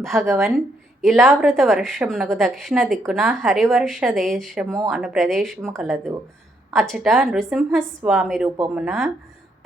భగవన్ ఇలావృత వర్షమునకు దక్షిణ దిక్కున హరివర్ష దేశము అను ప్రదేశము కలదు. అచట నృసింహస్వామి రూపమున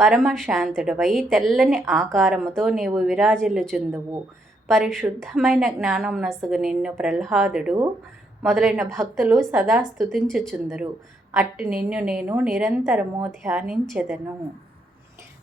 పరమశాంతుడవై తెల్లని ఆకారముతో నీవు విరాజిల్లుచుందువు. పరిశుద్ధమైన జ్ఞానం నసుగు నిన్ను ప్రహ్లాదుడు మొదలైన భక్తులు సదా స్తుతించుచుందురు. అట్టి నిన్ను నేను నిరంతరము ధ్యానించెదను.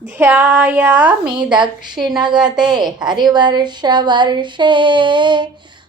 ధ్యాయామి దక్షిణగతే హరివర్షవర్షే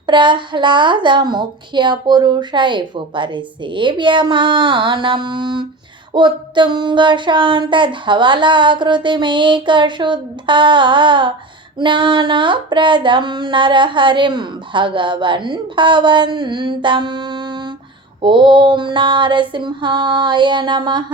ప్రహ్లాదముఖ్యపురుషైః పరిసేవ్యమానం ఉత్తుంగశాంతధవలాకృతిమేకశుద్ధా జ్ఞానప్రదం నరహరిం భగవన్ భవంతం. ఓం నారసింహాయ నమః.